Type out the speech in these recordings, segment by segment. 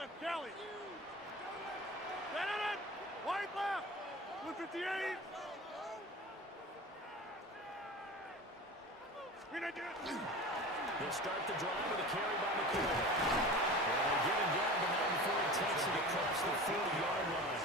left, Kelly. Wide left. 158. They'll start the drive with a carry by McCoy. And they get him down, but not before he takes it across the 40-yard line.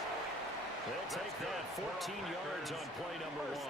They'll take that 14 yards on play number 1.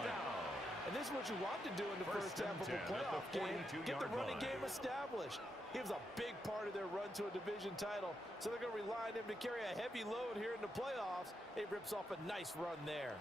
And this is what you want to do in the first half of a playoff game. Get the running game established. He was a big part of their run to a division title, so they're going to rely on him to carry a heavy load here in the playoffs. He rips off a nice run there.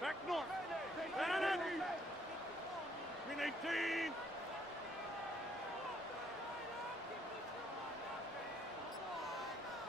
Back north. 18.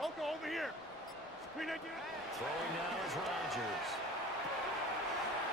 Oko over here. Throwing now is Rodgers.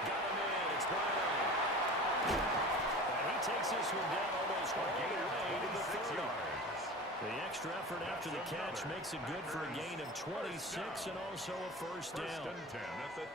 Got him in. It's Brown. And he takes this one down almost all the way to the 30. The extra effort after the catch makes it good for a gain of 26 and also a first down.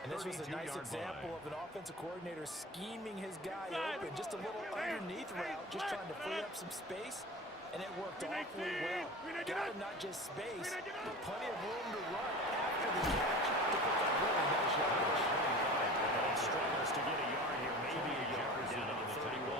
And this was a nice example of an offensive coordinator scheming his guy open. Just a little underneath route, just trying to free up some space. And it worked awfully well. Got him not just space, but plenty of room to run after the catch to put that really nice yardage. And struggles to get a yard here, maybe a yard down to the 31.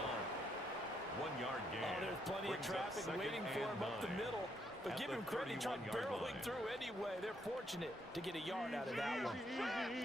1 yard gain. Oh, there's plenty of traffic waiting for him up the middle. But give him credit, he tried barreling through anyway. They're fortunate to get a yard out of that one.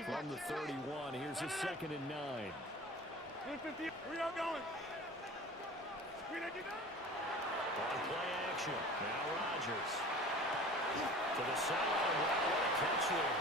From the 31, here's a 2nd and 9. 150. Where y'all going? On play action. Now Rodgers. To the sideline. Wow, what a catch there.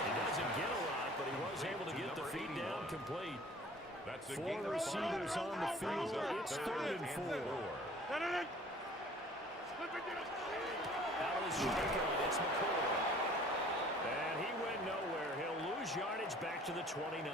He doesn't get a lot, but he was able to get the feet down complete. That's 4 receivers on the field. It's 3rd and 4. Out of the shotgun, it's McCoy. And he went nowhere. He'll lose yardage back to the 29.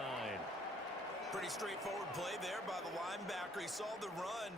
Pretty straightforward play there by the linebacker. He saw the run,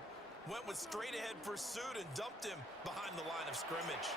went with straight-ahead pursuit, and dumped him behind the line of scrimmage.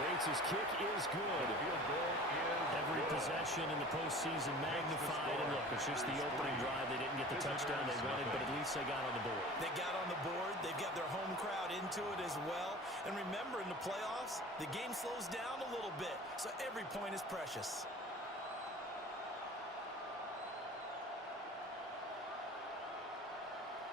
Bates' kick is good. Every possession in the postseason magnified. And look, it's just the opening drive. They didn't get the touchdown they wanted, but at least they got on the board. They got on the board. They've got their home crowd into it as well. And remember, in the playoffs, the game slows down a little bit, so every point is precious.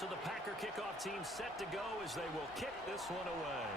So the Packer kickoff team set to go as they will kick this one away.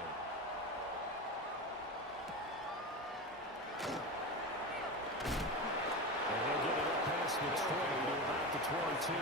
And they'll get it up past the 20 to about the 22.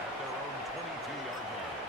At their own 22-yard line.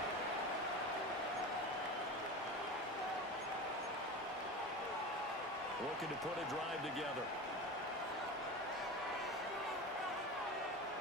Looking to put a drive together.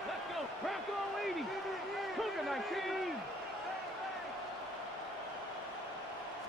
Let's go. Crack all 80. Cougar 19.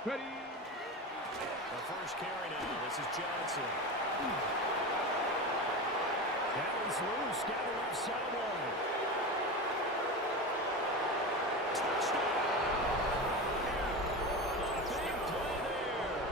Ready. The first carry now. This is Johnson. That one's loose down the left sideline. Touchdown. A big play there.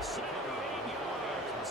7 or 8 yards.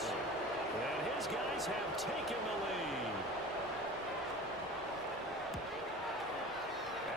And his guys have taken the lead.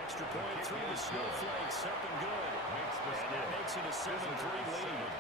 Extra point through the snowflakes, up and good. And that makes it a 7-3 lead.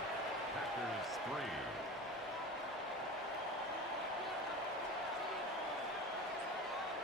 Packers 3.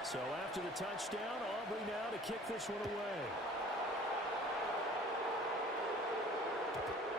So after the touchdown, Aubrey now to kick this one away.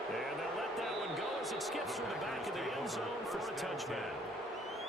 And they'll let that one go as it skips through the back of the end zone for a touchdown.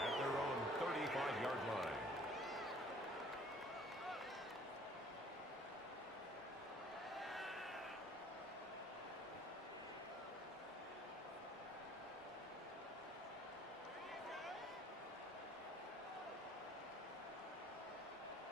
At their own 35-yard line.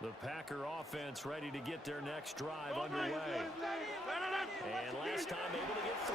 The Packer offense ready to get their next drive underway. And last time able to get 3.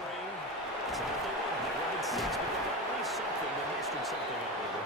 So they wanted 6, but they got at least something. They mustered something out of it.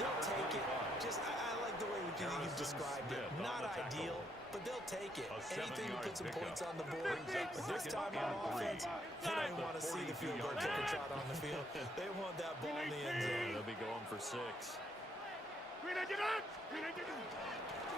They'll take it. Just, I like the way you've described it. Not ideal, but they'll take it. A Anything to 7-yard put some pickup. points on the board. Brings up But this second time and on 3. offense, they don't even want to see the field goal kicker trot on the field. They want that ball in the end zone. They'll be going for 6.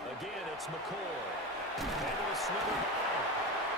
Again, it's McCoy. And it'll slither by.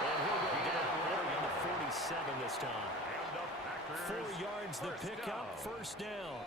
And he'll go down right around the 47 this time. And the Packers 4 yards the first pickup, down. first down.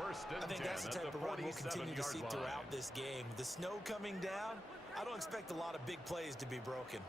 First and I think 10 that's the at type of run we'll continue to see 47-yard throughout line. this game. With the snow coming down, I don't expect a lot of big plays to be broken.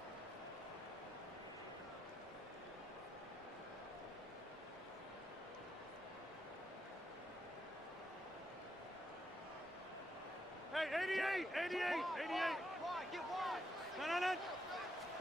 Hey, 88, 88, 88. Get wide. No.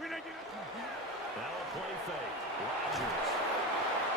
Now a play fake. Rodgers.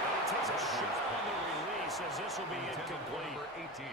And he takes a shot on the release as this will be incomplete. Number 18.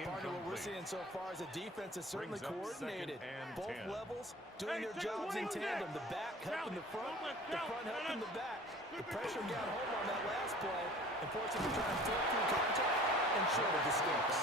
Partner, what we're Incomplete. seeing so far is a defense that's certainly Brings up coordinated. second and Both 10. levels doing their jobs in tandem. The back helping the front helping the back. The pressure got home on that last play and forced him to try and flip through contact and short of the sticks.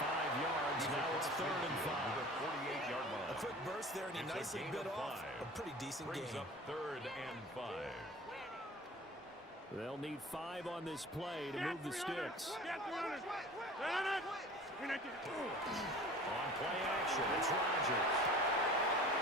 5 yards. Now it's 3rd and 5. The 48-yard line. A quick burst there, and he It's a nicely gain bit of off 5. a pretty decent Brings game. up 3rd and 5. They'll need 5 on this play to move the sticks. On play action, it's Rodgers.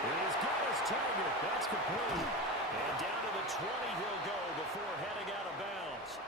He's got his target. That's complete. And down to the 20 he'll go before heading out of bounds.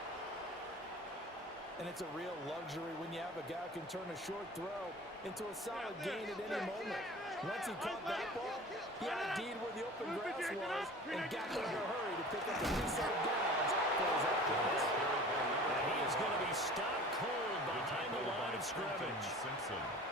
And it's a real luxury when you have a guy who can turn a short throw into a solid gain at any moment. Once he caught that ball, he had a deed where the open grass was and got there in a hurry to pick up the 3 set of downs for his offense. And he is going to be stopped cold behind the line of scrimmage.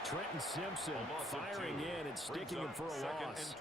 Trenton Simpson firing in and sticking him for a loss.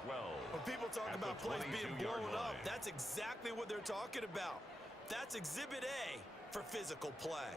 When people talk At about the plays being 22-yard blown up, line. that's exactly what they're talking about. That's Exhibit A for physical play.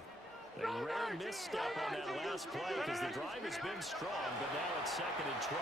A rare misstep on that last play because the drive has been strong, but now it's 2nd and 12.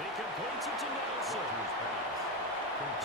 He completes it to Nelson.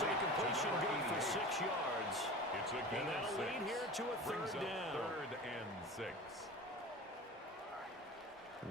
So the completion good for 6 yards. It's a gain And of that'll 6. lead here to a Brings 3rd up down. 3rd and 6.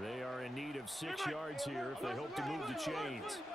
They are in need of 6 yards here if they hope to move the chains.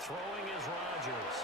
Throwing is Rodgers.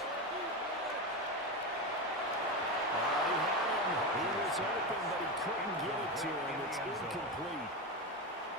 He was open, but he couldn't get it to him. It's incomplete.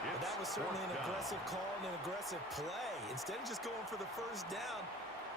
But that was certainly an aggressive call and an aggressive play. Instead of just going for the first down,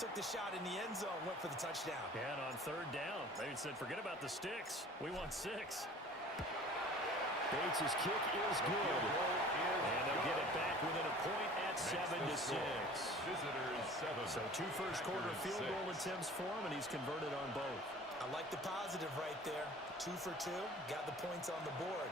took the shot in the end zone, went for the touchdown. And on 3rd down, they said, forget about the sticks. We want 6. Bates' kick is good. And they'll get it back within a point at 7-6. Visitors 7. So 2 first-quarter field goal attempts for him, and he's converted on both. I like the positive right there. 2 for 2, got the points on the board.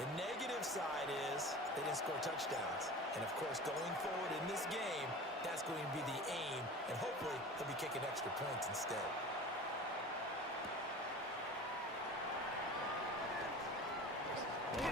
The negative side is they didn't score touchdowns. And, of course, going forward in this game, that's going to be the aim, and hopefully he'll be kicking extra points instead.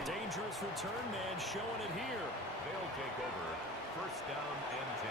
Dangerous return man showing it here. They'll take over 1st down and 10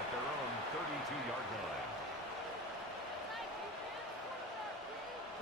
at their own 32-yard line.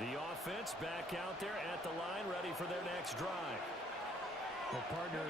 The offense back out there at the line, ready for their next drive. Well, partner,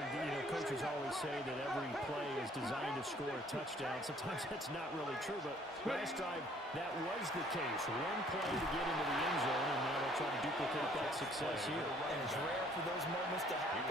coaches always say that every play is designed to score a touchdown. Sometimes that's not really true, but last drive, that was the case. One play to get into the end zone, and now they'll try to duplicate that success here. And it's rare for those moments to happen.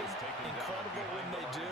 Incredible when they do.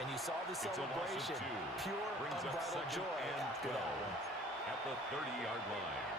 And you saw the celebration. Pure, unbridled joy after that one. At the 30-yard line.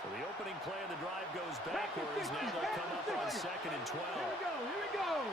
So the opening play of the drive goes backwards. Now they'll come up on 2nd and 12. Here we go.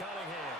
Cunningham.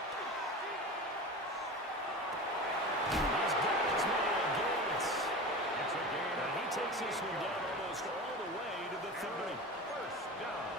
He's got his man Gates. It's a gain. And he takes this one down almost all the way to the 30. First down.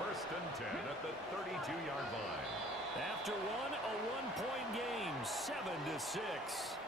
1st and 10 at the 32-yard line. After one, a one-point game, 7-6.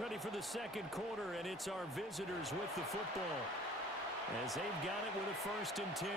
Ready for the 2nd quarter, and it's our visitors with the football as they've got it with a 1st and 10.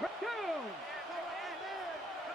Let's go.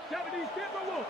70 Timberwolves.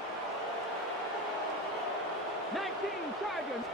19 Chargers.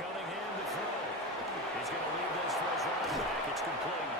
Cunningham to throw. He's going to leave this for his running back. It's complete.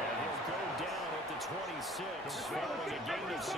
And he'll go down at the 26, following a gain of 6.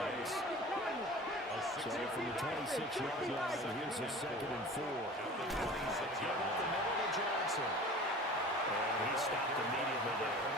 So from the 26-yard line, here's a 2nd and 4. Give up the middle to Johnson. And he stopped immediately there.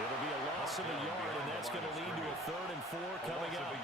It'll be a loss of a yard, and that's going to lead to a 3rd and 4 coming up.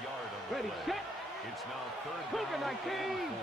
Ready, set. It's now 3rd Cougar down 19. and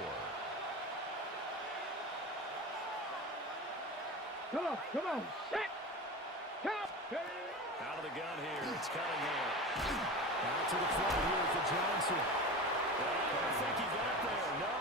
4. Come on, set. Count. Out of the gun here, it's Cunningham. Out to the front here for Johnson. I don't think he got there, no.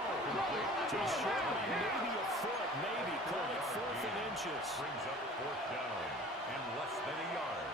Just short, maybe a foot, maybe. Call it 4th and inches. Brings up 4th down and less than a yard.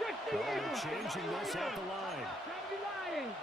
Oh, they're changing this at the line. 70 Lions.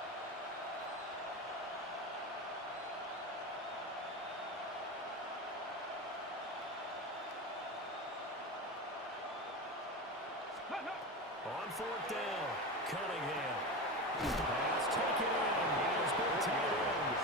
On 4th down, Cunningham. Pass taken in. He has been tight end.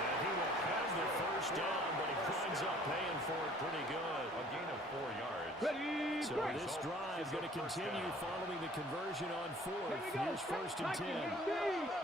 And he will have the 1st down, but he winds up paying for it pretty good. A gain of 4 yards. Ready, So break. this drive is going to continue following the conversion on 4th. Here we go. Here's 1st and 10.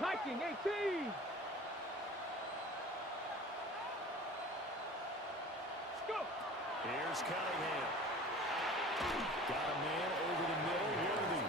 Viking 18. Go. Here's Cunningham. Got a man over the middle. Worthy.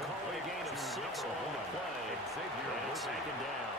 Calling a gain of 6 on the play. And it's 2nd down.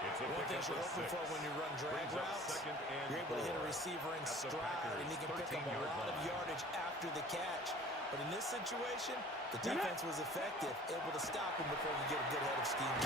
One thing you're hoping for when you run drag routes, you're able to hit a receiver in stride, and he can pick up a lot of yardage after the catch. But in this situation, the defense was effective, able to stop him before he get a good head of steam.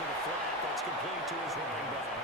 To the flat, that's complete to his running back.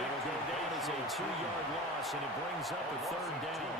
It'll go down as a 2-yard loss, and it brings up a 3rd down.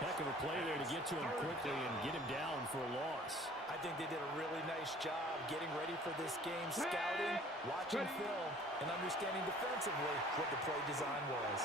Heck of a play there to get to him quickly and get him down for a loss. I think they did a really nice job getting ready for this game, scouting, watching film, and understanding defensively what the play design was.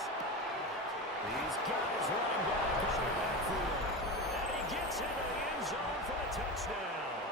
These guys running back on the backfield. And he gets into the end zone for the touchdown.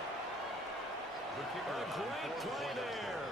A great play there.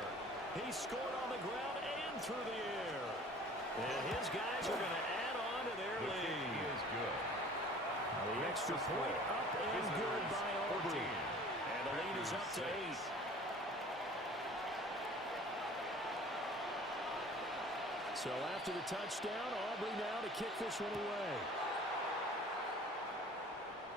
He scored on the ground and through the air. And his guys are going to add on to their lead. Is good. The extra point up and good by Aubrey. And the lead is up to 8. So after the touchdown, Aubrey now to kick this one away.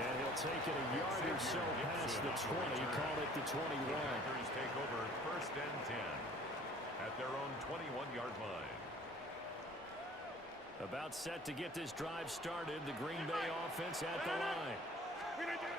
And he'll take it a yard or so past the 20, call it the 21. The Packers take over 1st and 10 at their own 21-yard line. About set to get this drive started, the Green Bay offense at the line.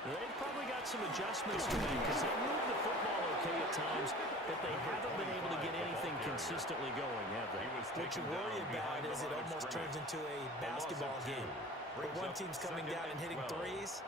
They've probably got some adjustments to make because they move the football okay at times, but they haven't been able to get anything consistently going, have they? What you worry about is it almost turns into a basketball game, where one team's coming down and hitting threes,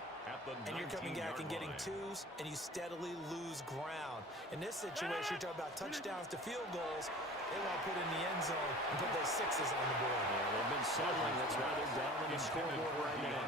and you're coming back and getting twos, and you steadily lose ground. In this situation, you're talking about touchdowns to field goals. They want to put in the end zone and put those 6s on the board. Yeah, they've been settling. That's why they're down on the scoreboard right now.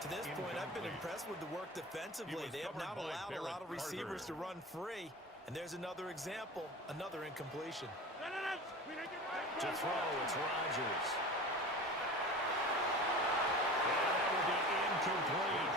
To this point, I've been impressed with the work defensively. They have not allowed a lot of receivers to run free. And there's another example, another incompletion. To throw, it's Rodgers. And that will be incomplete.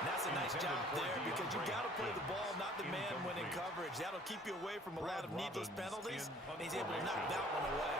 And that's a nice job there because you got to play the ball, not the man when in coverage. That'll keep you away from a lot of needless penalties, and he's able to knock that one away.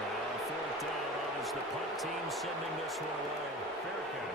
On 4th down, is the punt team sending this one away.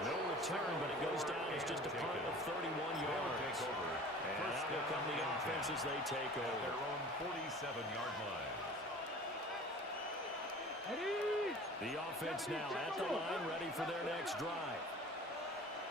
No return, but it goes down as just a punt of 31 yards. And out will come the offense as they take over. Their own 47-yard line. The offense now at the line, ready for their next drive.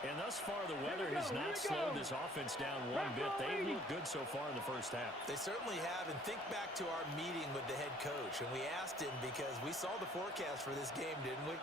And thus far, the weather has not slowed this offense down one bit. They've looked good so far in the first half. They certainly have, and think back to our meeting with the head coach, and we asked him because we saw the forecast for this game, didn't we?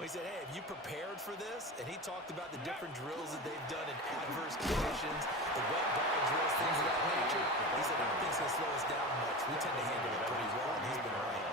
We said, hey, have you prepared for this? And he talked about the different drills that they've done in adverse conditions, the wet ball drills, things of that nature. He said, I don't think it's going to slow us down much. We tend to handle it pretty well, and he's been right.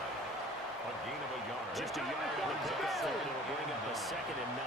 A gain of a yard. Just a yard on the pickup there. It'll bring up a 2nd and 9.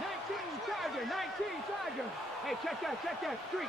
19 Charger, 19 Charger. Hey, check that. Street.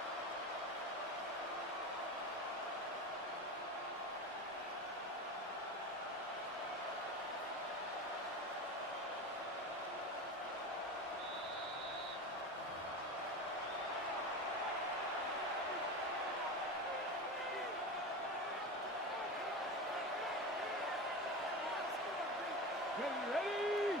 Ready?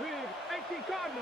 Big 18 Cardinal.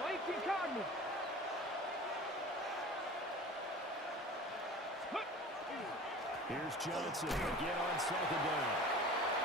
Here's Johnson again on 2nd down.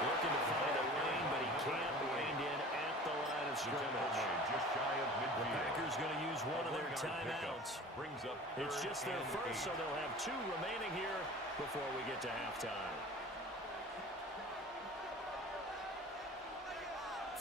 Looking to find a lane, but he can't rein in at the line of scrimmage. Just shy of midfield. The Packers going to use one of their timeouts. Brings up It's just their first, so they'll have 2 remaining here before we get to halftime.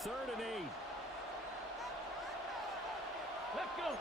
3rd and 8. Let's go.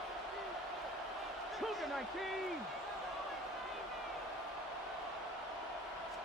Cougar 19.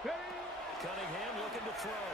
Ready? Cunningham looking to throw.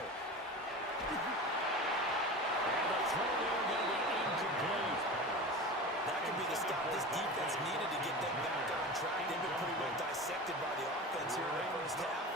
And the throw there going to be incomplete. That could be the stop this defense needed to get them back on track. They've been pretty well dissected by the offense here in the first half.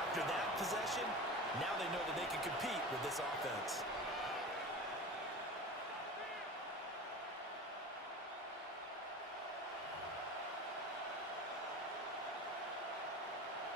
After that possession, now they know that they can compete with this offense.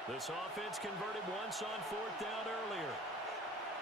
This offense converted once on 4th down earlier.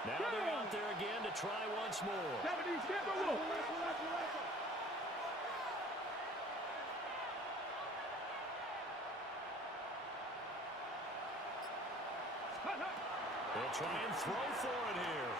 Now they're out there again to try once more. 70 Timberwolves. They'll try and throw for it here.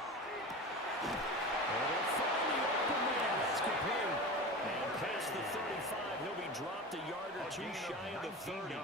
And they'll find the open man. That's complete. And past the 35, he'll be dropped a yard or 2 shy of the 30.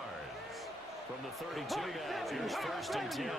From the 32 now, here's 1st and 10.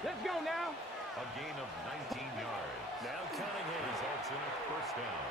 Let's go now. A gain of 19 yards. Now Cunningham. Results in a 1st down.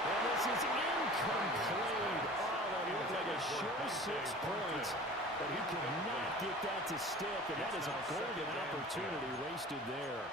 And this is incomplete. Oh, that looked like a sure 6 points. But he could not get that to stick, and that is a golden opportunity wasted there.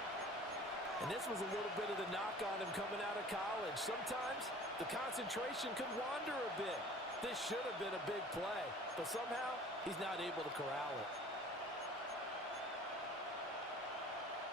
And this was a little bit of the knock on him coming out of college. Sometimes the concentration could wander a bit. This should have been a big play, but somehow he's not able to corral it.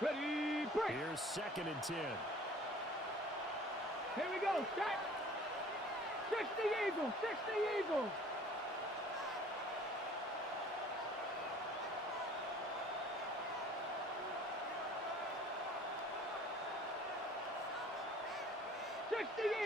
Ready, break. Here's 2nd and 10. Here we go, stack. 60 Eagles, 60 Eagles.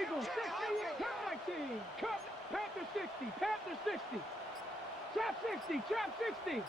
Eagles, 60, Cup 19, Cup, Panther 60, Panther 60, Trap 60, Trap 60. Let's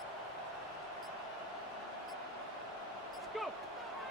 go.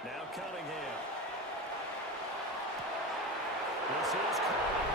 Now Cunningham. This is caught.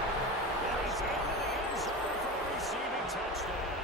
And he's into the end zone for a receiving touchdown.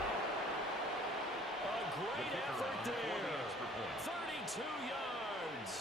A great effort there. 32 yards.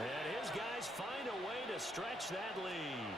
And his guys find a way to stretch that lead.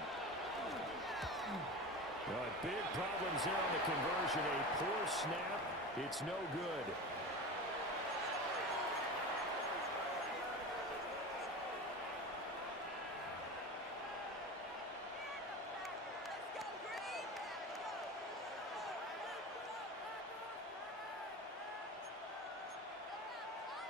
Big problems there on the conversion. A poor snap. It's no good.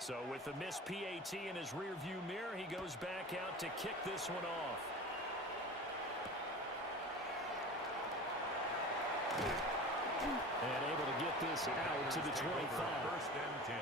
So with the missed PAT in his rearview mirror, he goes back out to kick this one off. And able to get this out to the 25. 1st and 10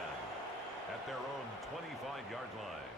at their own 25-yard line.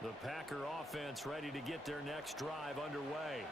The Packer offense ready to get their next drive underway.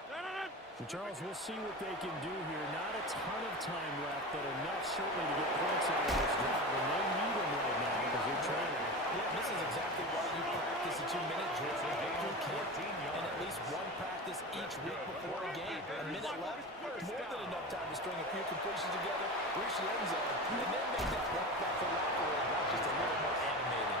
So Charles, we'll see what they can do here. Not a ton of time left, but enough certainly to get points out of this drive. And they need them right now because they're trying to. Yeah, this is exactly why you practice a 2-minute drill through camp and at least one practice each week before a game. A minute left, more than enough time to string a few completions together, reach the end zone, and then make that walk back to locker room just a little more animated.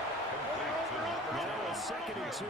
Now a 2nd and 2.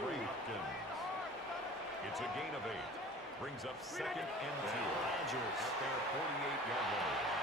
It's a gain of 8. Brings up 2nd and 2. Rodgers at their 48-yard line.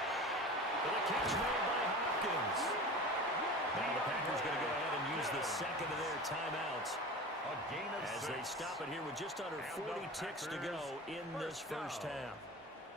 with a catch made by Hopkins. Now the Packers going to go ahead and use the 2nd of their timeouts A gain of as 6. they stop it here with just under 40 ticks to go in this first half.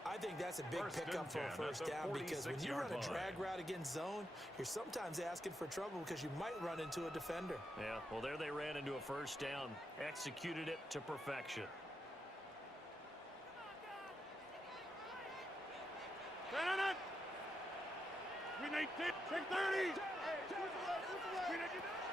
I think that's a big pickup for a first down because when you run a drag route against zone, you're sometimes asking for trouble because you might run into a defender. Yeah, well, there they ran into a first down, executed it to perfection.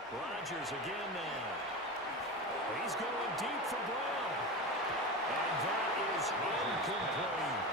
Rodgers again now. He's going deep for Brown. And that is incomplete.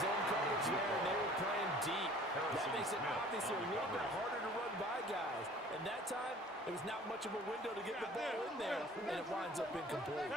Zone coverage there, and they were playing deep. That makes it obviously a little bit harder to run by guys. And that time, there was not much of a window to get the ball in there, and it winds up incomplete.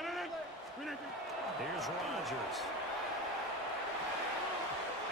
Here's Rodgers.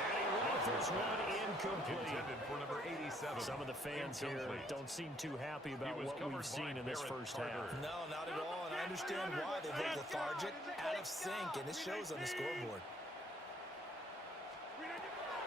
And he rifles one incomplete. Intended for number 87. Some of the fans here don't seem too happy about what we've seen in this first half. No, not at all, and I understand why. They look lethargic, out of sync, and it shows on the scoreboard.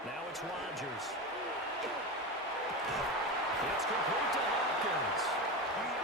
Now it's Rodgers. It's complete to Hopkins.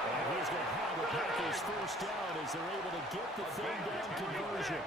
And he's going to have the Packers first down as they're able to get the third down conversion.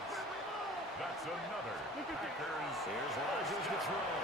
That's another Packers. Here's Rodgers to throw.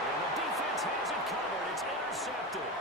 And the defense has it covered. It's intercepted.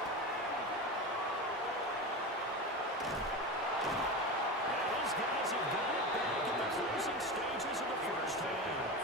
And these guys have got it back in the closing stages of the first half.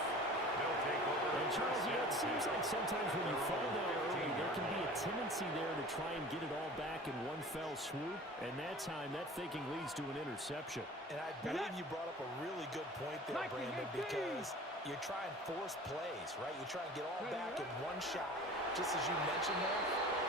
They'll take over. And Charles, you know, it seems like sometimes when you fall down early, there can be a tendency there to try and get it all back in one fell swoop. And that time, that thinking leads to an interception. And I believe you brought up a really good point there, Brandon, because you try and force plays, right? You try and get all back in one shot, just as you mentioned there.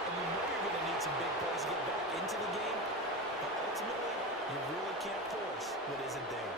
And you know you're going to need some big plays to get back into the game. But ultimately, you really can't force what isn't there.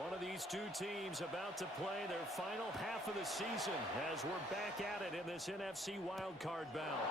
One of these two teams about to play their final half of the season as we're back at it in this NFC wildcard bout.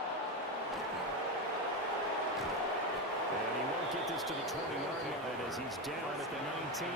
And he won't get this to the 20-yard line as he's down at the 19.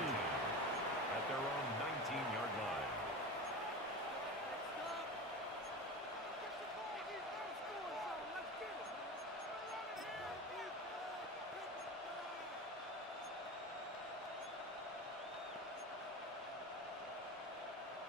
At their own 19-yard line.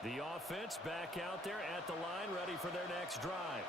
The offense back out there at the line, ready for their next drive.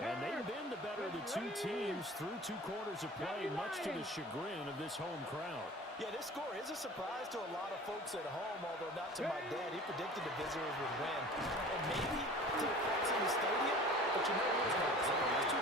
And they've been the better of the two teams through 2 quarters of play, much to the chagrin of this home crowd. Yeah, this score is a surprise to a lot of folks at home, although not to my dad. He predicted the visitors would win. And maybe to the folks in the stadium, but you know what's not a surprise to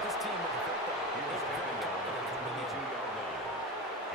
this team with the football. They were very confident coming in.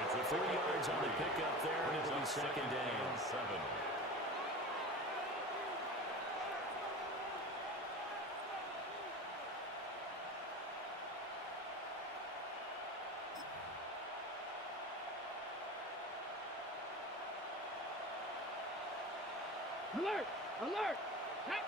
It's a 4 yards on the pickup there, and it'll be second down. 7. Alert! Alert! Set!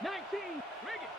19! Rig it!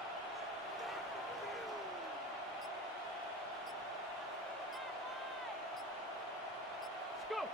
Let's go!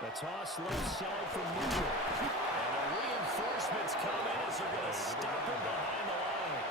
The toss left side from Mitchell. And the reinforcements come in as they're going to stop him behind the line.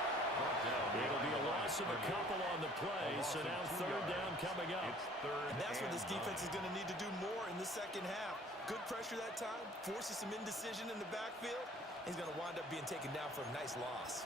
It'll be a loss of a couple on the play, so now third down coming up. And that's what this defense is going to need to do more in the second half. Good pressure that time, forces some indecision in the backfield. He's going to wind up being taken down for a nice loss.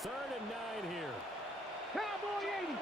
3rd and 9 here. Cowboy 80!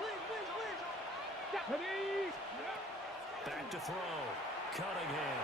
Ready! Back to throw. Cunningham.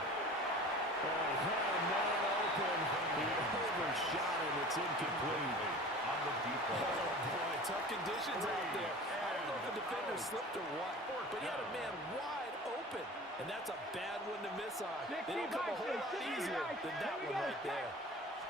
Oh, he had a man open. He overshot him. It's incomplete. On the default. Oh, boy, tough conditions out there. I don't know if the defender slipped or what, but he had a man wide open, and that's a bad one to miss on. It'll come a whole lot easier than that one right there.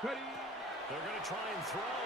Ready? They're going to try and throw.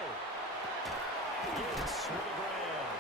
Gets to the ground.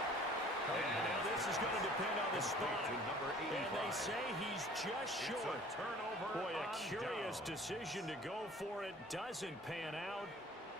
And now this is going to depend on the spot. And they say he's just short. Turnover. Boy, a curious down. decision to go for it. Doesn't pan out.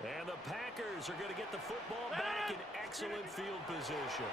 And the Packers are going to get the football back in excellent field position.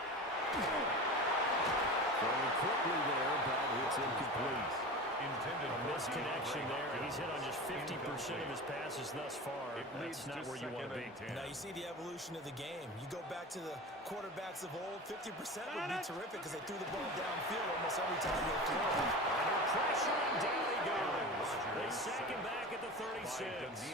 Throwing quickly there, but it's incomplete. A misconnection there. He's hit on just 50% of his passes thus far. That's not where you want to be. Now you see the evolution of the game. You go back to the quarterbacks of old, 50% would be terrific because they threw the ball downfield almost every time they threw it. Under pressure, and down he goes. They sack him back at the 36.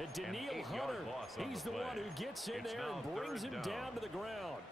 And Daniil Hunter, he's the one who gets in there and brings him down to the ground.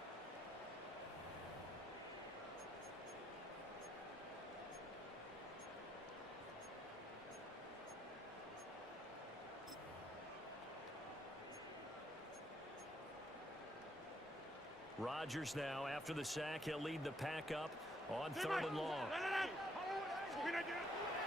Rodgers now, after the sack, he'll lead the pack up on 3rd and long.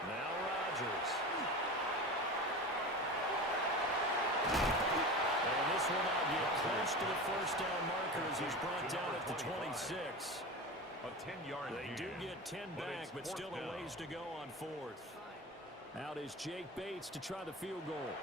Now Rodgers. And this will not get close to the first down marker as he's brought down at the 26. A 10-yard They do get 10 back, but still a ways to go on 4th. Out is Jake Bates to try the field goal.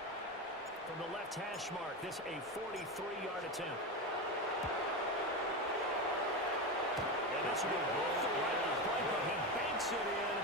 From the left hash mark, this a 43-yard attempt. This will go right up, but he banks it in.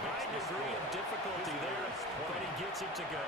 High degree of difficulty there, but he gets it to go.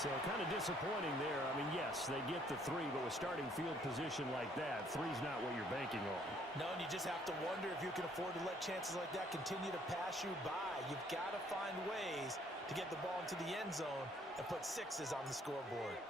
So kind of disappointing there. I mean, yes, they get the 3, but with starting field position like that, 3's not what you're banking on. No, and you just have to wonder if you can afford to let chances like that continue to pass you by. You've got to find ways to get the ball into the end zone and put 6s on the scoreboard.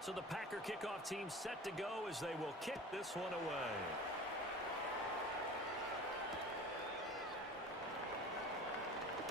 So the Packer kickoff team set to go as they will kick this one away.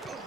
And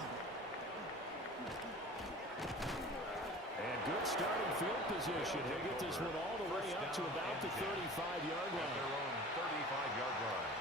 good starting field position. He'll get this one all the way up to about the 35-yard line. Their own 35-yard line.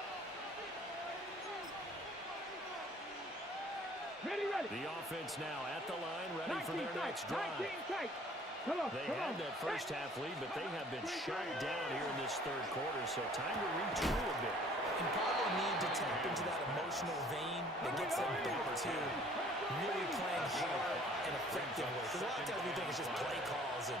Ready. The offense now at the line, ready for their next drive. They had that first half lead, but they have been shut down here in this 3rd quarter, so time to retool a bit. And probably need to tap into that emotional vein that gets them back to really playing hard and effectively. Because a lot of times we think it's just play calls and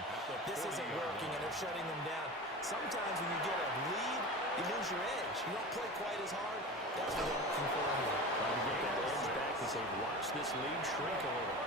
this isn't working and they're shutting them down. Sometimes when you get a lead, you lose your edge. You don't play quite as hard. That's what they're looking for here. Trying to get that edge back as they watch this lead shrink a little.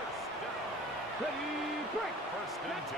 Ready, break.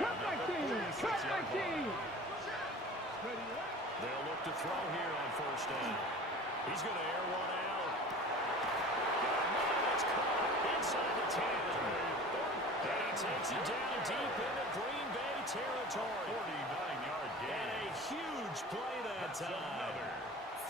Cut 19. Cut 19. They'll look to throw here on 1st down. He's going to air one out. It's caught inside the 10. And he takes it down deep into Green Bay territory. 49-yard gain. And a huge play that time.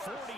49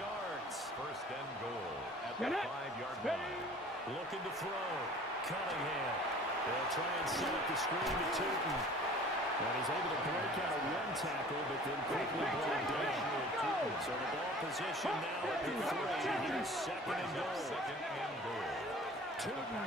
yards. 1st and goal at the 5-yard line. Looking to throw. Cunningham. They'll try and set up the screen to Tootin. And he's able to break out of one tackle, but then quickly brought down. So the ball position now at the 3. Here's 2nd and goal. 2nd and goal. Tootin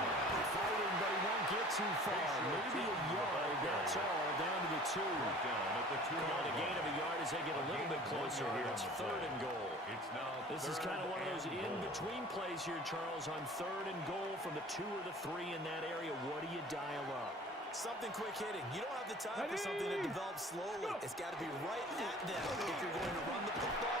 fighting, but he won't get too far. Maybe a yard, that's all, down to the 2. Down at the 2. Call it a gain of a yard as they get a little bit closer here. It's 3rd and goal. It's now This is kind of one of those in-between plays here, Charles, on 3rd and goal from the 2 or the 3 in that area. What do you dial up? Something quick hitting. You don't have the time for something that develops slowly. It's got to be right at them if you're going to run the football.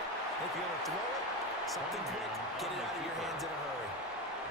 If you're going to throw it, something quick. Get it out of your hands in a hurry.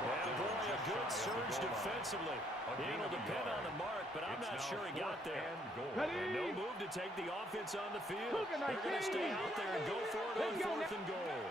And boy, a good surge defensively. It'll depend on the mark, but I'm not sure he got there. And no move to take the offense on the field. They're going to stay out there and go for it on 4th and goal.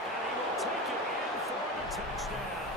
And he will take it in for the touchdown.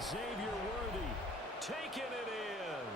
Xavier Worthy taking it in.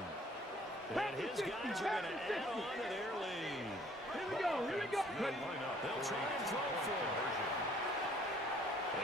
And his guys are going to add on to their lead. Here we go. They'll try and throw for it.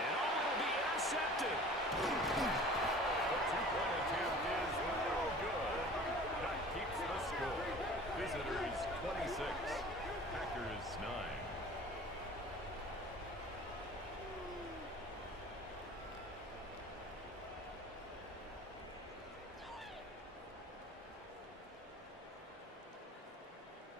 And all will be intercepted. The 2-point attempt is no good. That keeps the score. Visitors 26. Packers 9.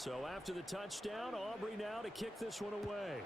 So after the touchdown, Aubrey now to kick this one away.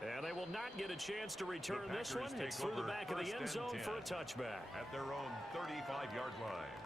And they will not get a chance to return this one. It's through the back of the end zone for a touchback. At their own 35-yard line.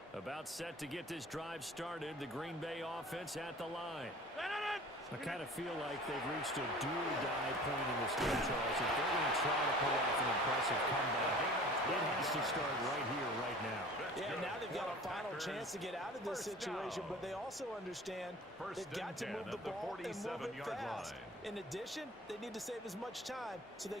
About set to get this drive started. The Green Bay offense at the line. I kind of feel like they've reached a do-or-die point in this game, Charles. If they're going to try to pull off an impressive comeback, it has to start right here, right now. Yeah, now they've got a final chance to get out of this situation, but they also understand they've got to move the ball and move it fast. In addition, they need to save as much time so they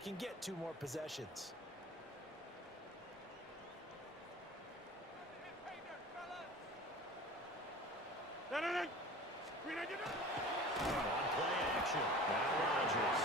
can get 2 more possessions. On-play action. Now Rodgers.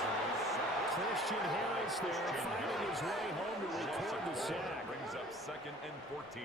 Christian Harris there finding his way home to record the sack. Brings up 2nd and 14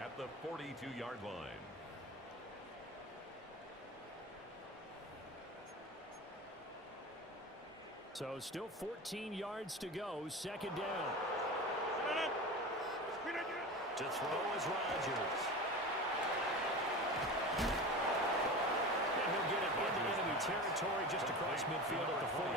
at the 42-yard line. So still 14 yards to go. 2nd down. To throw is Rodgers. He'll get it into enemy territory just across midfield at the 49.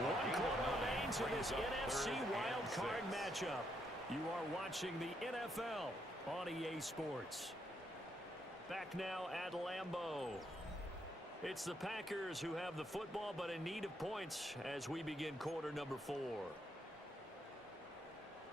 1 quarter remains in this NFC wildcard matchup. You are watching the NFL on EA Sports. Back now at Lambeau. It's the Packers who have the football but in need of points as we begin quarter number 4.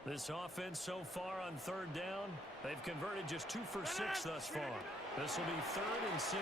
This offense so far on 3rd down, they've converted just 2 for 6 thus far. This will be 3rd and 6.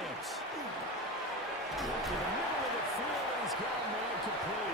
Look in the middle of the field, he's got a man complete.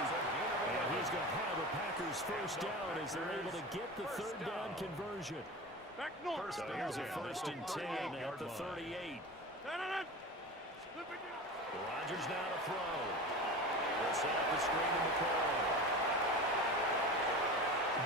And he's going to have the Packers first down as they're able to get the 3rd down conversion. So here's a 1st and 10 at the 38. Rodgers now to throw. They'll set up the screen to McCoy.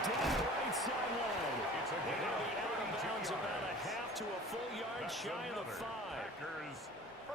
Down the right sideline. They're going to be out of bounds about a half to a full yard shy of the 5.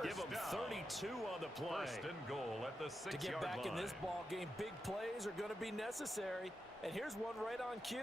Give them 32 on the play. 1st and goal at the 6-yard line. To get back in this ball game, big plays are going to be necessary. And here's one right on cue.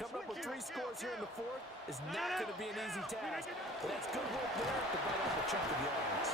Coming up with 3 scores here in the 4th is not going to be an easy task. But that's good work there to bite off a chunk of the offense.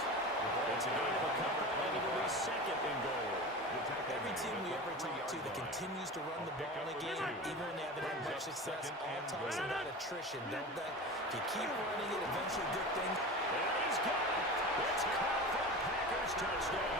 It's a game of a cover, and it will be 2nd and goal. Every team we ever talk to that continues to run the ball in a game, even when they haven't had much success, all talks about attrition, don't they? If you keep running it, eventually good things. And he's got it. It's caught for the Packers touchdown.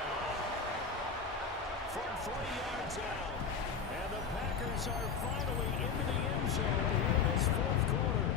From 3 yards out. And the Packers are finally into the end zone here in this 4th quarter.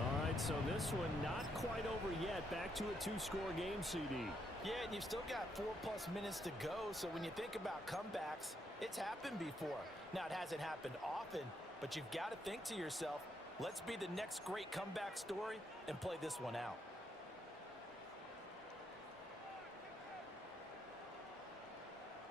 All right, so this one not quite over yet. Back to a 2-score game, CD. Yeah, and you've still got 4+ minutes to go, so when you think about comebacks, it's happened before. Now, it hasn't happened often, but you've got to think to yourself, let's be the next great comeback story and play this one out.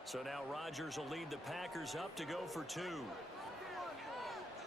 So now Rodgers will lead the Packers up to go for 2.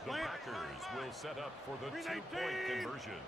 The Packers will set up for the 2-point conversion.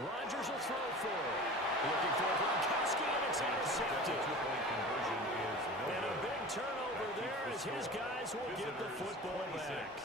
Rodgers will throw for it. Looking for Gronkowski, and it's intercepted. The 2-point conversion is And a big turnover there as his guys will get the football 26. back.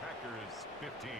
Packers 15.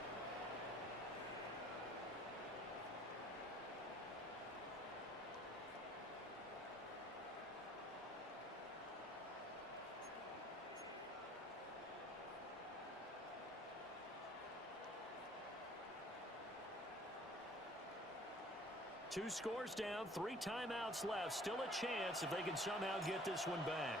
Two scores down, 3 timeouts left. Still a chance if they can somehow get this one back.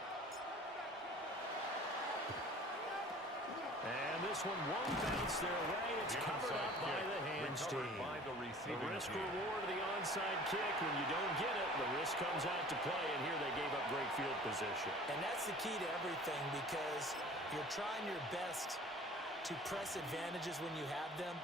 And this one won't bounce their way. It's covered up by the hands team. The risk reward of the onside kick. When you don't get it, the risk comes out to play. And here they gave up great field position. And that's the key to everything, because you're trying your best to press advantages when you have them.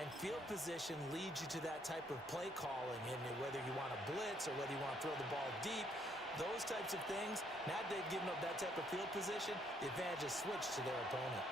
And field position leads you to that type of play calling, and whether you want to blitz or whether you want to throw the ball deep, those types of things. Now they've given up that type of field position, the advantage is switched to their opponent.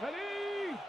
Ready?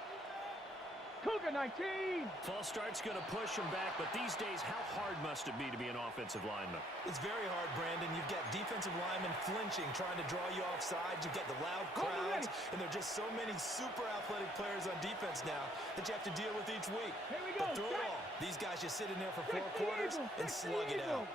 Cook Second 19. False start's going to push him back, but these days, how hard must it be to be an offensive lineman? It's very hard, Brandon. You've got defensive linemen flinching, trying to draw you off sides. You've got the loud crowds, and there are just so many super athletic players on defense now that you have to deal with each week. Here we go. But through it all, these guys just sit in there for 4 quarters and slug it out.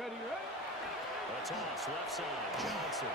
Ready, right? A toss, left side, Johnson.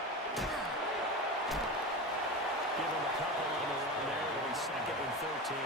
Give him a couple on the run there. It'll be second and 13.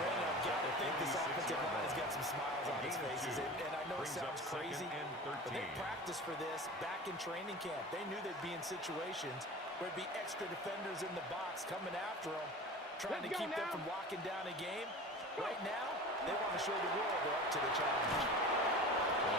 Brandon, I've got to think this offensive line has got some smiles on its faces. And I know it sounds crazy, but they practiced for this back in training camp. They knew they'd be in situations where there'd be extra defenders in the box coming after them, trying to keep them from locking down a game. Right now, they want to show the world they're up to the challenge.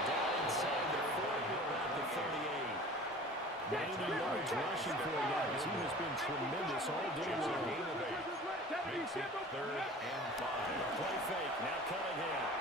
Down inside the 40 around the 38. 90 yards rushing for him now. He has been tremendous all day long. Makes it 3rd and 5. Play fake, now Cunningham.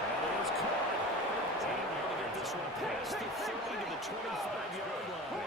That is caught. And able to get this one past the 30 to the 25-yard line.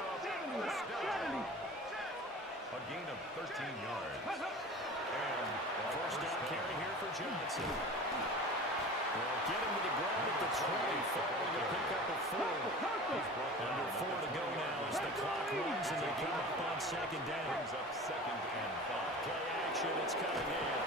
A gain of 13 yards. And First down carry here for Johnson. Well, get him to the ground at the 20, following a pickup of 4. Under 4 to go now as the clock runs and they come up on second down. brings up 2nd and 5. Play action, it's Cunningham.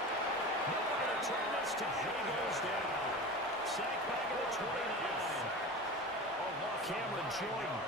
Nowhere to toss to he goes down. Sack back at the 29. Cameron Jordan.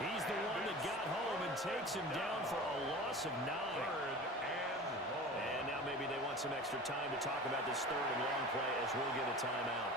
He's the one that got home and takes him down for a loss of 9. 3rd and long. And now maybe they want some extra time to talk about this 3rd and long play as we'll get a timeout.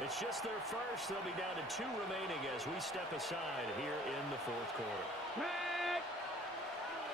It's just their first. They'll be down to 2 remaining as we step aside here in the 4th quarter.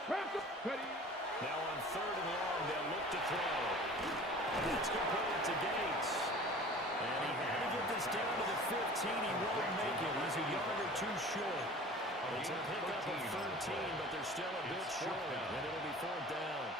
Now on 3rd and long, they'll look to throw. That's complete to Gates. And he had to get this down to the 15. He won't make it. He's a yard or 2 short. It's a pickup of 13, but they're still a bit short. And it'll be 4th down.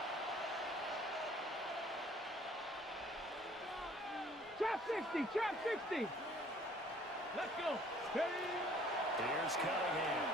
Trap 60, trap 60. Let's go. Here's Cunningham.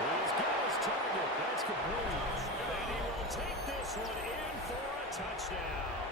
He's got his target. That's complete. And he will take this one in for a touchdown.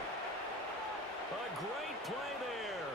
A great play there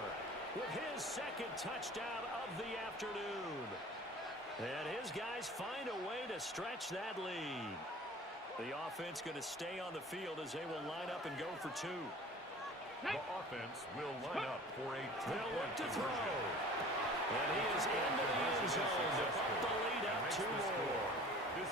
with his 2nd touchdown of the afternoon. And his guys find a way to stretch that lead. The offense going to stay on the field as they will line up and go for 2. The offense will line up for a They'll look to throw. And he is into the end zone to bump the lead up 2 more.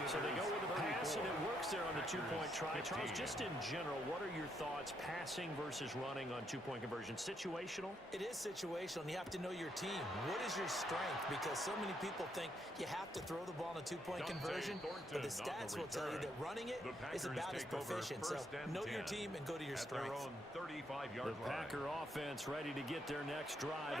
So they go with the pass, and it works there on the 2-point try. Charles, just in general, what are your thoughts passing versus running on 2-point conversion? Situational? It is situational, and you have to know your team. What is your strength? Because so many people think you have to throw the ball in a 2-point conversion, but the stats will tell you that running it is about as proficient. So know your team and go to your strengths. The Packer offense ready to get their next drive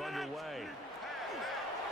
underway.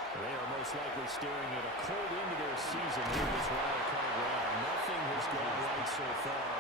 They are most likely staring at a cold end of their season here this wild card round. Nothing has gone right so far.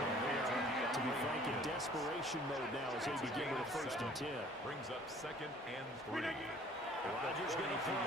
And they are, to be frank, in desperation mode now as they begin with a 1st and 10. Brings up 2nd and 3. Rodgers going to throw.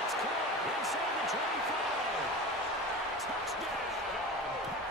It's caught inside the 25. Touchdown,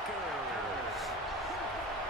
Packers.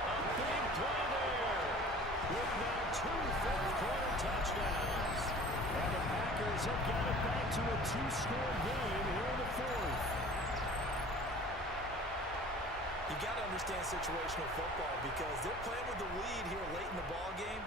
A big play there with now 2 4th-quarter touchdowns. And the Packers have got it back to a 2-score game here in the 4th. You got to understand situational football because they're playing with the lead here late in the ball game.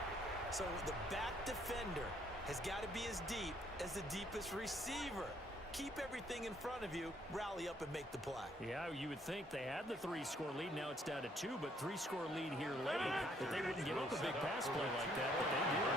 So the back defender has got to be as deep as the deepest receiver. Keep everything in front of you, rally up and make the play. Yeah, you would think they had the 3-score lead. Now it's down to 2, but 3-score lead here late. That they wouldn't give up a big pass play like that, but they did.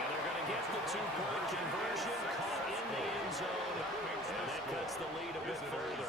And they're going to get the 2-point conversion, caught in the end zone, and that cuts the lead a bit further.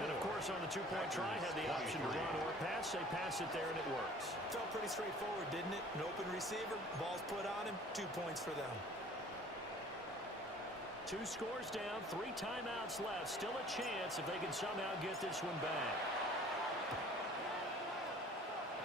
And, of course, on the 2-point try, had the option to run or pass. They pass it there, and it works. Felt pretty straightforward, didn't it? An open receiver, ball's put on him, 2 points for them. 2 scores down, 3 timeouts left. Still a chance if they can somehow get this one back.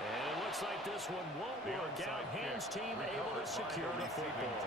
And it looks like this one won't work out. Hands team able to secure the football.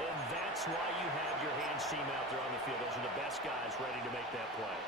And that's why you have your hands team out there on the field. Those are the best guys ready to make that play.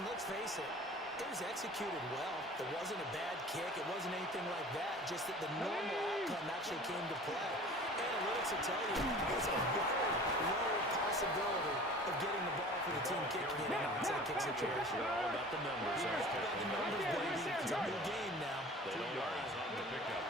And let's face it, it was executed well. It wasn't a bad kick. It wasn't anything like that. Just that the normal outcome actually came to play. Analytics will tell you it's a very low possibility of getting the ball for the team kicking in an onside kick situation. They're all about the numbers. All about the numbers, baby. It's a new game now. They don't lie. On the pickup.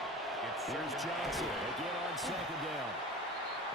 Here's Johnson again on second down.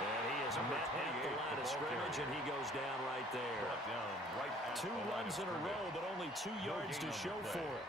And he is met at the line of scrimmage, and he goes down right there. Two runs in a row, but only 2 yards to show for it.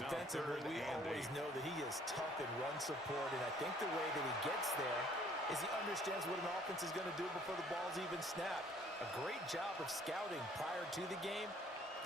Defensively, we always know that he is tough in run support, and I think the way that he gets there is he understands what an offense is going to do before the ball's even snapped. A great job of scouting prior to the game,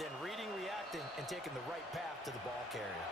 then reading, reacting, and taking the right path to the ball carrier.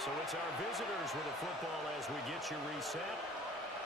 So it's our visitors with the football as we get you reset.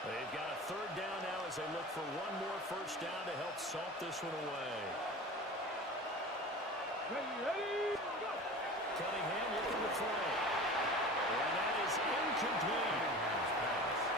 They've got a third down now as they look for one more first down to help salt this one away. Ready, go! Cunningham looking to throw. And that is incomplete.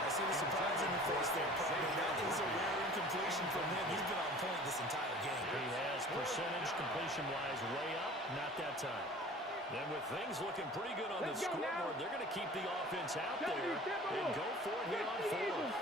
I see the surprise in the face there, partner. That is a rare incompletion from him. He's been on point this entire game. He has percentage completion-wise way up. Not that time. Then with things looking pretty good on the scoreboard, they're going to keep the offense out there and go for it here on fourth.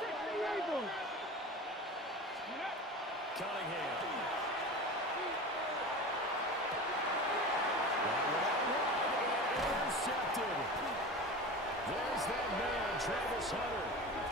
Cunningham. Intercepted. There's that man, Travis Hunter.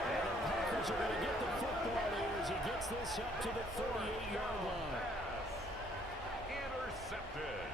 And the Packers are going to get the football here as he gets this up to the 38-yard line. Intercepted.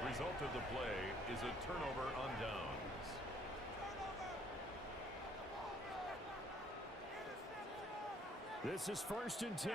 Result of the play is a turnover on downs. This is 1st and 10.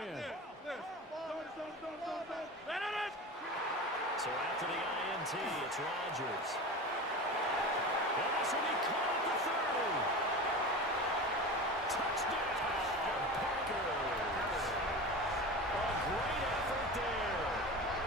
So after the INT, it's Rodgers. And this will be caught at the 30. Touchdown, Packers. A great effort there.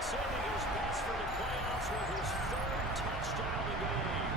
Saving his best for the playoffs with his 3rd touchdown of the game.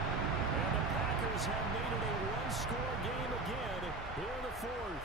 And the Packers have made it a one-score game again here in the 4th.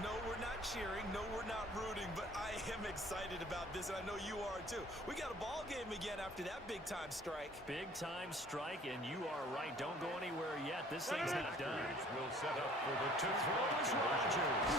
No, we're not cheering. No, we're not rooting. But I am excited about this, and I know you are too. We got a ball game again after that big-time strike. Big-time strike, and you are right. Don't go anywhere yet. This thing's not done. Will set up for the To throw is Rodgers.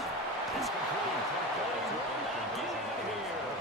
It's complete. But he will not get it here.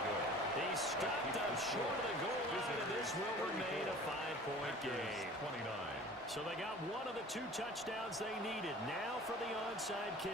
He stopped up short of the goal line, and this will remain a 5-point game. 29. So they got one of the 2 touchdowns they needed. Now for the onside kick.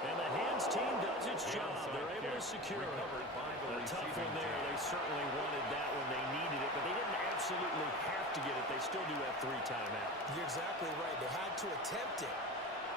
And the hands team does its job. They're able to secure it. A tough one there. They certainly wanted that when they needed it, but they didn't absolutely have to get it. They still do have 3 timeouts. You're exactly right. They had to attempt it.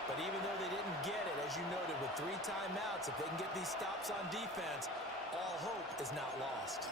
But even though they didn't get it, as you noted, with 3 timeouts, if they can get these stops on defense, all hope is not lost.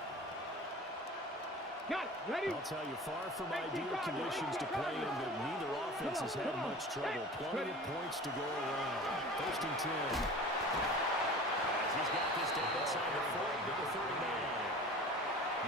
Got it. Ready? I'll tell you, far from ideal conditions to play in, but neither offense has had much trouble. Plenty of points to go around. 1st and 10. As he's got this down inside the 40 to the 39.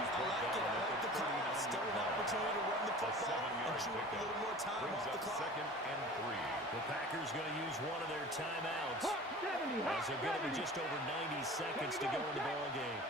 I like it. I like the call. Still an opportunity to run the football and chew up a little more time off the clock. 2nd and 3. The Packers going to use one of their timeouts. 70, As they're getting just over 90 seconds to go in the ball game.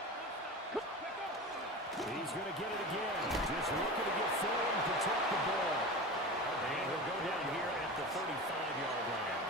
He's going to get it again. Just looking to get forward and protect the ball. And he'll go down here at the 35-yard line.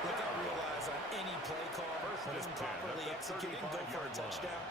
Look, I realize on any play call, when it's properly executed, go for a touchdown.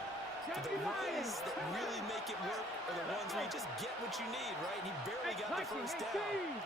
But the runs that really make it work are the ones where you just get what you need, right? And he barely got the first down,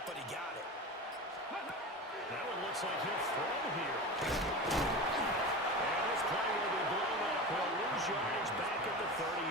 but he got it. That one looks like he'll throw here. And this play will be blown up. He'll lose yardage back at the 38.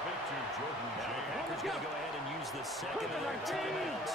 Now the Packers going to go ahead and use the second of their timeouts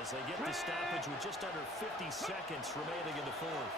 as they get the stoppage with just under 50 seconds remaining in the 4th.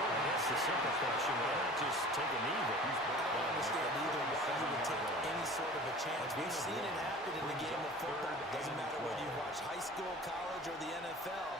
I guess the simple question, why not just take a knee there? I don't understand either why you would take any sort of a chance. We've seen it happen in the game of football. It doesn't matter whether you watch high school, college, or the NFL.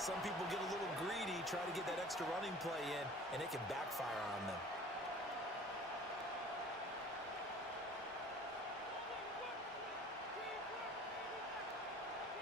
Some people get a little greedy, try to get that extra running play in, and it can backfire on them.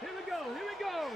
Here we go. Here we go.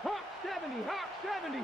Hawk 70. Hawk 70.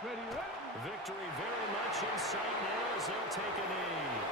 Ready, ready. Victory very much in sight now as they'll take a knee.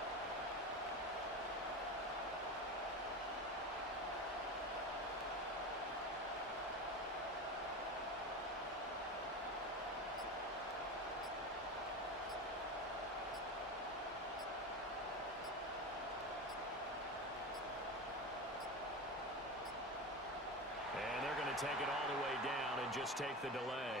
Take it all the way down and just take the delay.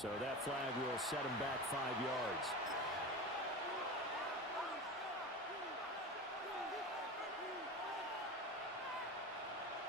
So that flag will set him back 5 yards.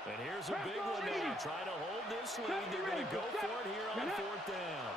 And here's a big one now. Trying to hold this lead. They're going to go for it here on 4th down.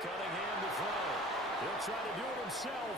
Cunningham to throw. He'll try to do it himself.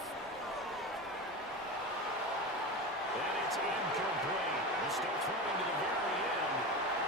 And it's incomplete. He's still throwing to the very end.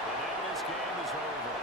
And now this game is over.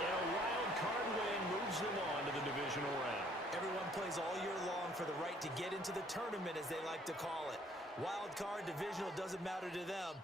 And a wild card win moves them on to the divisional round. Everyone plays all year long for the right to get into the tournament, as they like to call it. Wild card, divisional, doesn't matter to them.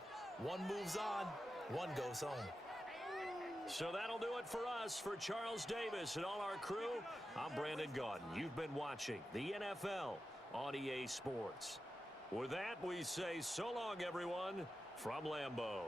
One moves on, one goes home. So that'll do it for us. For Charles Davis and all our crew, I'm Brandon Gaudin. You've been watching the NFL on EA Sports. With that, we say so long, everyone, from Lambeau.